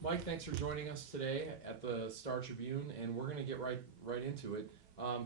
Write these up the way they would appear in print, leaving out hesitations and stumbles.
Mike, thanks for joining us today at the Star-Tribune, and we're going to get right into it.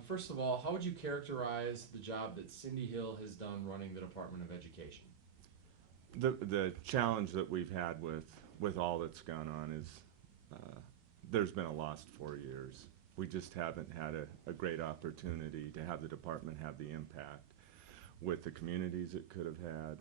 First of all, how would you characterize the job that Cindy Hill has done running the Department of Education? The challenge that we've had with all that's gone on is there's been a lost 4 years. We just haven't had a great opportunity to have the department have the impact with the communities it could have had,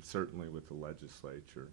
certainly with the legislature.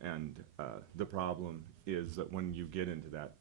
And the problem is that when you get into that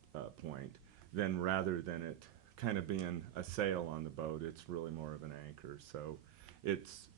point, then rather than it kind of being a sail on the boat, it's really more of an anchor. So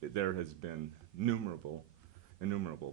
there has been innumerable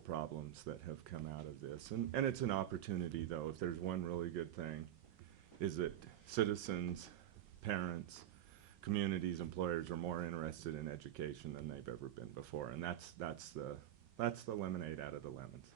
problems that have come out of this. And it's an opportunity, though. If there's one really good thing, is that citizens, parents, communities, employers are more interested in education than they've ever been before. And that's the lemonade out of the lemons.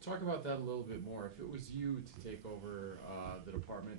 Talk about that a little bit more. If it was you to take over the department,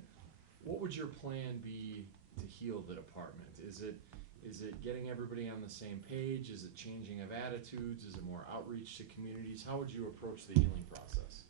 what would your plan be to heal the department? Is it getting everybody on the same page? Is it changing of attitudes? Is it more outreach to communities? How would you approach the healing process?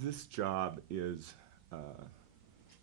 This job is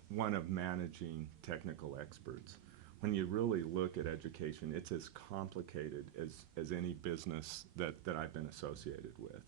one of managing technical experts. When you really look at education, it's as complicated as any business that I've been associated with.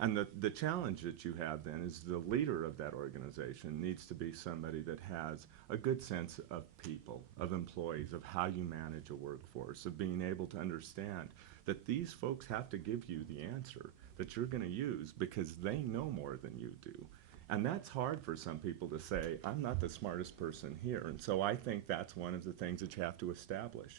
And the challenge that you have then is the leader of that organization needs to be somebody that has a good sense of people, of employees, of how you manage a workforce, of being able to understand that these folks have to give you the answer that you're going to use because they know more than you do. And that's hard for some people to say, I'm not the smartest person here. And so I think that's one of the things that you have to establish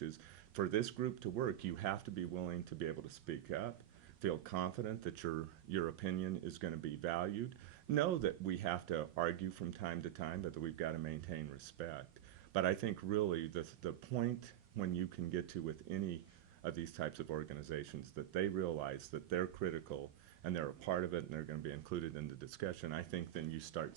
is for this group to work, you have to be willing to be able to speak up, feel confident that your opinion is going to be valued. Know that we have to argue from time to time, but that we've got to maintain respect. But I think really the point when you can get to with any of these types of organizations that they realize that they're critical and they're a part of it and they're going to be included in the discussion, I think then you start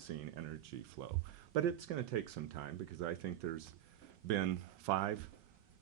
seeing energy flow. But it's going to take some time because I think there's been 5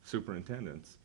superintendents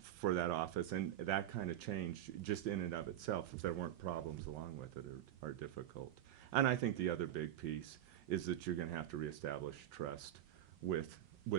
for that office, and that kind of change just in and of itself, if there weren't problems along with it, are difficult. And I think the other big piece is that you're going to have to reestablish trust with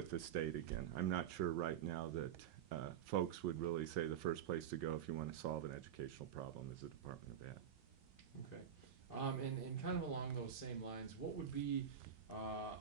the state again. I'm not sure right now that folks would really say the first place to go if you want to solve an educational problem is the Department of Ed. Okay. And kind of along those same lines, what would be,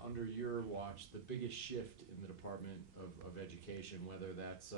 under your watch, the biggest shift in the Department of Education, whether that's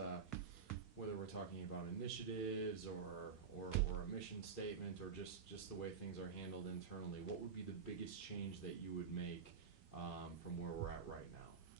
whether we're talking about initiatives or a mission statement or just the way things are handled internally? What would be the biggest change that you would make from where we're at right now?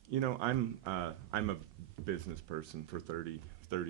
You know, I'm a business person for 30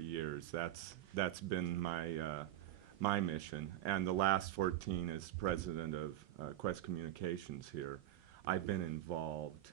years. That's been my mission. And the last 14 as president of Quest Communications here, I've been involved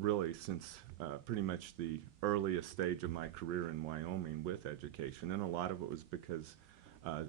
really since pretty much the earliest stage of my career in Wyoming with education. And a lot of it was because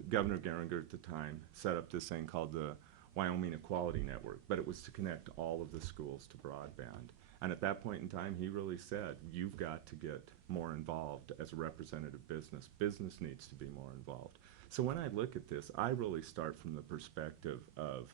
Governor Geringer at the time set up this thing called the Wyoming Equality Network, but it was to connect all of the schools to broadband. And at that point in time, he really said, you've got to get more involved as a representative business. Business needs to be more involved. So when I look at this, I really start from the perspective of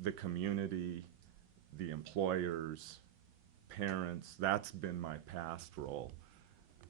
the community, the employers, parents. That's been my past role.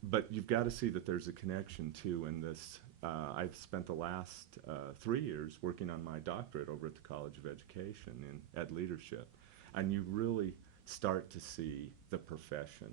But you've got to see that there's a connection, too, in this. I've spent the last 3 years working on my doctorate over at the College of Education in Ed Leadership. And you really start to see the profession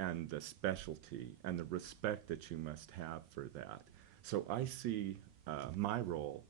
and the specialty and the respect that you must have for that. So I see my role,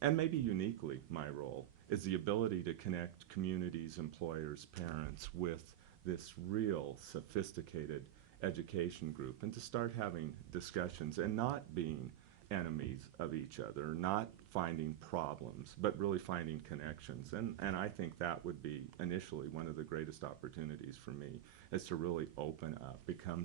and maybe uniquely my role, is the ability to connect communities, employers, parents with this real sophisticated education group and to start having discussions and not being enemies of each other, not finding problems, but really finding connections. And I think that would be initially one of the greatest opportunities for me, is to really open up, become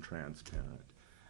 transparent,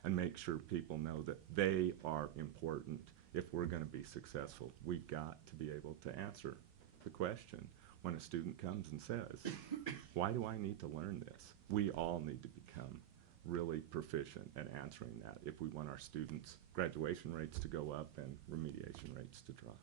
and make sure people know that they are important if we're going to be successful. We've got to be able to answer the question when a student comes and says, why do I need to learn this? We all need to become really proficient at answering that if we want our students' graduation rates to go up and remediation rates to drop.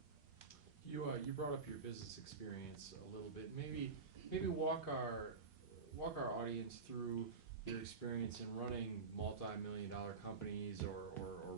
You brought up your business experience a little bit. Maybe walk our audience through your experience in running multi-million-dollar companies or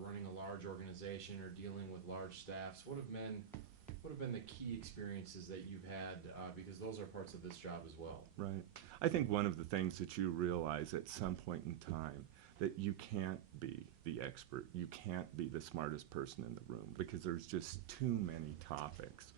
running a large organization or dealing with large staffs. What have been the key experiences that you've had, because those are parts of this job as well? Right. I think one of the things that you realize at some point in time that you can't be the expert, you can't be the smartest person in the room, because there's just too many topics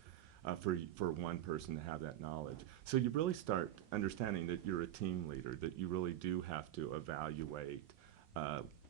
for one person to have that knowledge. So you really start understanding that you're a team leader, that you really do have to evaluate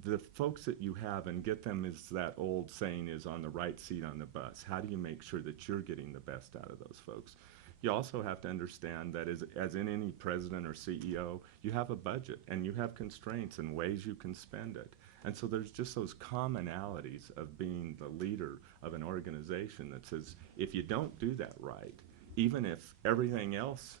the folks that you have and get them, as that old saying is, on the right seat on the bus. How do you make sure that you're getting the best out of those folks? You also have to understand that as in any president or CEO, you have a budget and you have constraints and ways you can spend it. And so there's just those commonalities of being the leader of an organization that says, if you don't do that right, even if everything else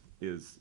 is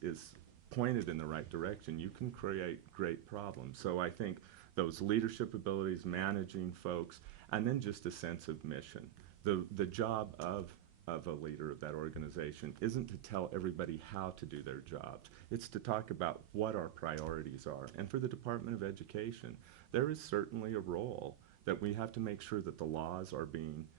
pointed in the right direction, you can create great problems. So I think those leadership abilities, managing folks, and then just a sense of mission. The job of a leader of that organization isn't to tell everybody how to do their jobs. It's to talk about what our priorities are. And for the Department of Education, there is certainly a role that we have to make sure that the laws are being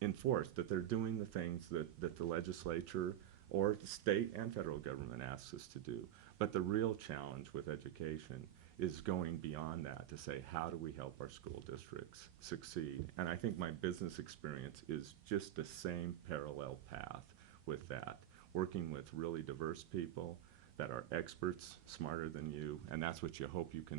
enforced, that they're doing the things that the legislature or the state and federal government asks us to do. But the real challenge with education is going beyond that to say, how do we help our school districts succeed? And I think my business experience is just the same parallel path with that, working with really diverse people that are experts, smarter than you, and that's what you hope you can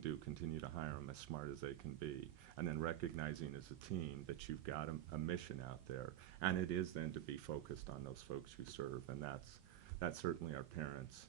do, continue to hire them as smart as they can be, and then recognizing as a team that you've got a mission out there, and it is then to be focused on those folks you serve, and that's certainly our parents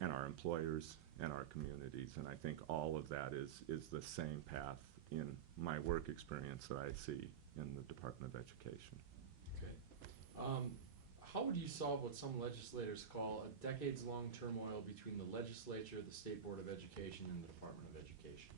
and our employers and our communities, and I think all of that is the same path in my work experience that I see in the Department of Education. Okay. How would you solve what some legislators call a decades-long turmoil between the legislature, the State Board of Education, and the Department of Education?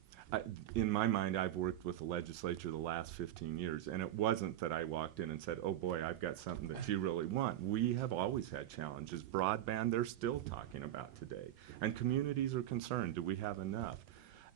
In my mind, I've worked with the legislature the last 15 years, and it wasn't that I walked in and said, oh boy, I've got something that you really want. We have always had challenges. Broadband, they're still talking about today. And communities are concerned, do we have enough?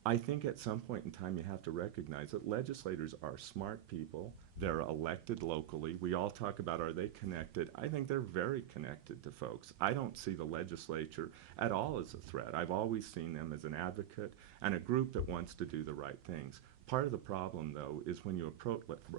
I think at some point in time you have to recognize that legislators are smart people. They're elected locally. We all talk about, are they connected? I think they're very connected to folks. I don't see the legislature at all as a threat. I've always seen them as an advocate and a group that wants to do the right things. Part of the problem, though, is when you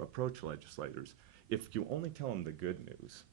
approach legislators, if you only tell them the good news,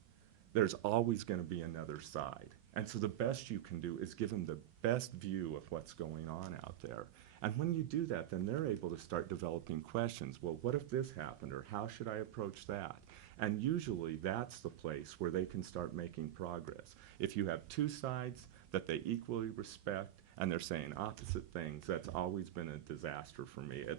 there's always going to be another side. And so the best you can do is give them the best view of what's going on out there. And when you do that, then they're able to start developing questions. Well, what if this happened, or how should I approach that? And usually that's the place where they can start making progress. If you have two sides that they equally respect and they're saying opposite things, that's always been a disaster for me.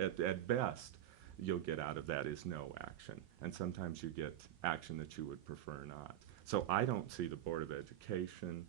At best, you'll get out of that is no action. And sometimes you get action that you would prefer not. So I don't see the Board of Education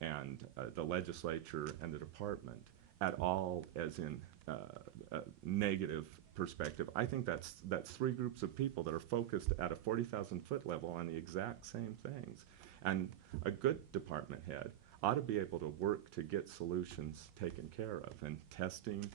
and the legislature and the department at all as in a negative perspective. I think that's three groups of people that are focused at a 40,000-foot level on the exact same things. And a good department head ought to be able to work to get solutions taken care of. And testing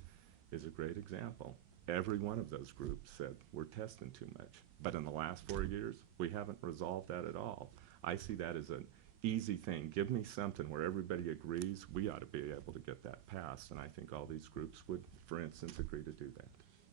is a great example. Every one of those groups said, we're testing too much. But in the last 4 years, we haven't resolved that at all. I see that as an easy thing. Give me something where everybody agrees. We ought to be able to get that passed, and I think all these groups would, for instance, agree to do that.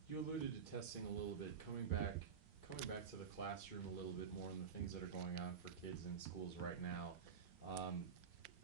You alluded to testing a little bit. Coming back to the classroom a little bit more and the things that are going on for kids in schools right now.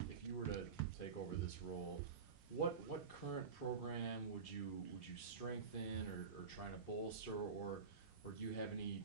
If you were to take over this role, what current program would you strengthen or try to bolster, or do you have any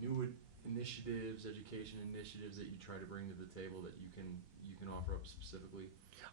new initiatives, education initiatives that you try to bring to the table that you can offer up specifically?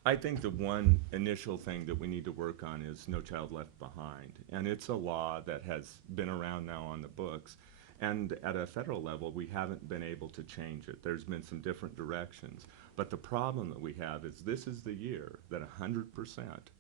I think the one initial thing that we need to work on is No Child Left Behind. And it's a law that has been around now on the books. And at a federal level, we haven't been able to change it. There's been some different directions. But the problem that we have is this is the year that 100%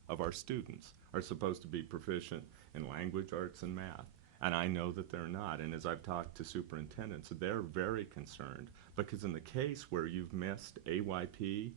of our students are supposed to be proficient in language, arts, and math. And I know that they're not. And as I've talked to superintendents, they're very concerned because in the case where you've missed AYP,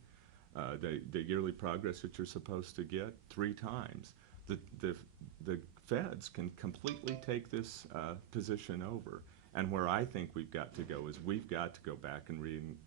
the yearly progress that you're supposed to get 3 times, the feds can completely take this position over. And where I think we've got to go is we've got to go back and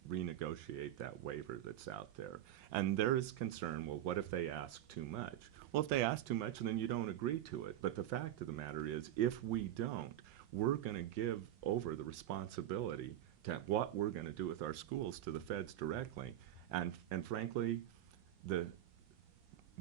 renegotiate that waiver that's out there. And there is concern, well, what if they ask too much? Well, if they ask too much, then you don't agree to it. But the fact of the matter is, if we don't, we're going to give over the responsibility to what we're going to do with our schools to the feds directly. And frankly,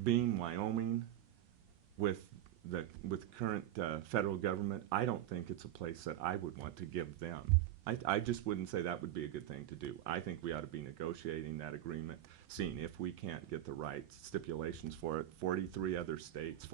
being Wyoming with current federal government, I don't think it's a place that I would want to give them. I just wouldn't say that would be a good thing to do. I think we ought to be negotiating that agreement, seeing if we can't get the right stipulations for it. 42 other states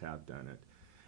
have done it.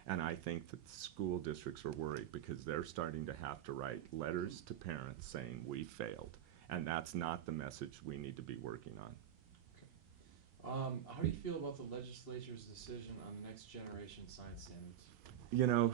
And I think that school districts are worried because they're starting to have to write letters to parents saying we failed. And that's not the message we need to be working on. How do you feel about the legislature's decision on the next generation science standards? You know,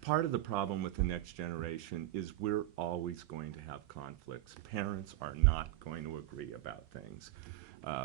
part of the problem with the next generation is we're always going to have conflicts. Parents are not going to agree about things,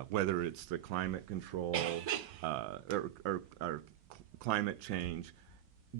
whether it's the climate control or climate change.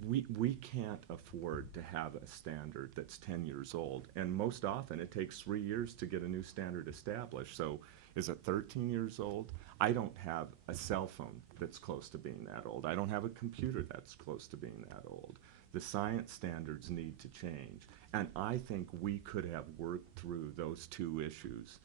We can't afford to have a standard that's 10 years old, and most often it takes 3 years to get a new standard established. So is it 13 years old? I don't have a cell phone that's close to being that old. I don't have a computer that's close to being that old. The science standards need to change, and I think we could have worked through those 2 issues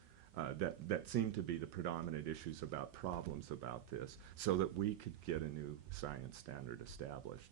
that seem to be the predominant issues about problems about this, so that we could get a new science standard established.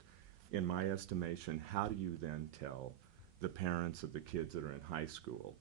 In my estimation, how do you then tell the parents of the kids that are in high school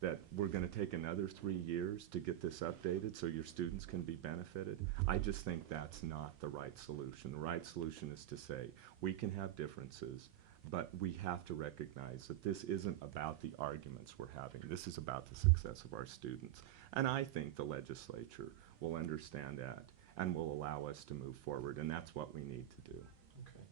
that we're going to take another 3 years to get this updated so your students can be benefited? I just think that's not the right solution. The right solution is to say we can have differences, but we have to recognize that this isn't about the arguments we're having. This is about the success of our students. And I think the legislature will understand that and will allow us to move forward, and that's what we need to do. Okay.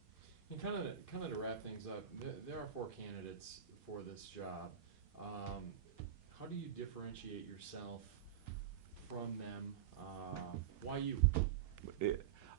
And kind of to wrap things up, there are 4 candidates for this job. How do you differentiate yourself from them? Why you?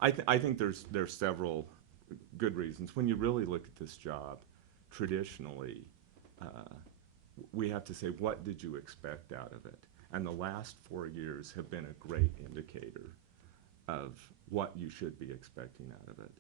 I think there's several good reasons. When you really look at this job, traditionally, we have to say, what did you expect out of it? And the last 4 years have been a great indicator of what you should be expecting out of it.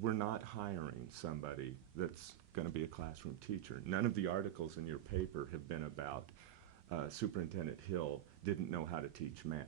We're not hiring somebody that's going to be a classroom teacher. None of the articles in your paper have been about Superintendent Hill didn't know how to teach math,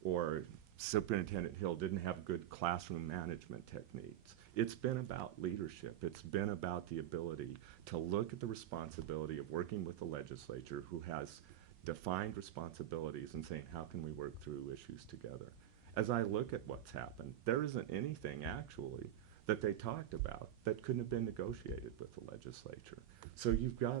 or Superintendent Hill didn't have good classroom management techniques. It's been about leadership. It's been about the ability to look at the responsibility of working with the legislature, who has defined responsibilities, and saying, how can we work through issues together? As I look at what's happened, there isn't anything actually that they talked about that couldn't have been negotiated with the legislature. So you've got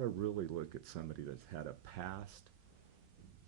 to really look at somebody that's had a past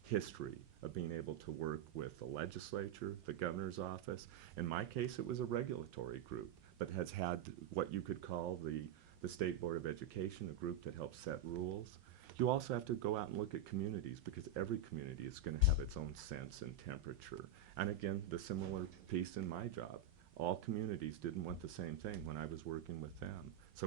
history of being able to work with the legislature, the governor's office. In my case, it was a regulatory group, but has had what you could call the State Board of Education, a group that helps set rules. You also have to go out and look at communities, because every community is going to have its own sense and temperature. And again, the similar piece in my job. All communities didn't want the same thing when I was working with them. So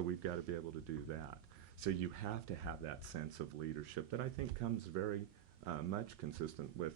we've got to be able to do that. So you have to have that sense of leadership that I think comes very much consistent with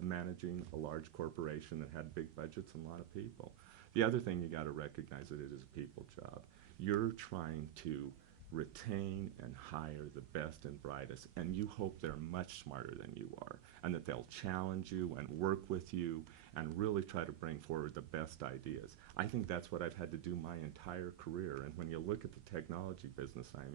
managing a large corporation that had big budgets and a lot of people. The other thing you got to recognize that it is a people job. You're trying to retain and hire the best and brightest, and you hope they're much smarter than you are, and that they'll challenge you and work with you and really try to bring forward the best ideas. I think that's what I've had to do my entire career, and when you look at the technology business I'm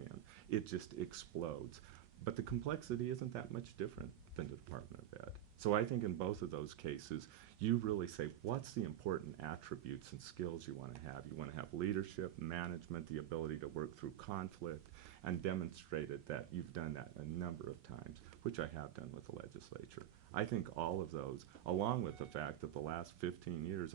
in, it just explodes. But the complexity isn't that much different than the Department of Ed. So I think in both of those cases, you really say, what's the important attributes and skills you want to have? You want to have leadership, management, the ability to work through conflict, and demonstrated that you've done that a number of times, which I have done with the legislature. I think all of those, along with the fact that the last 15 years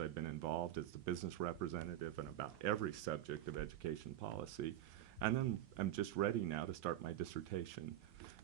I've been involved as the business representative in about every subject of education policy, and then I'm just ready now to start my dissertation.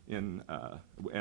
And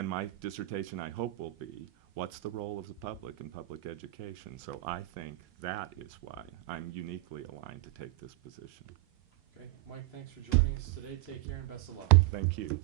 my dissertation, I hope, will be, what's the role of the public in public education? So I think that is why I'm uniquely aligned to take this position. Okay, Mike, thanks for joining us today. Take care and best of luck. Thank you.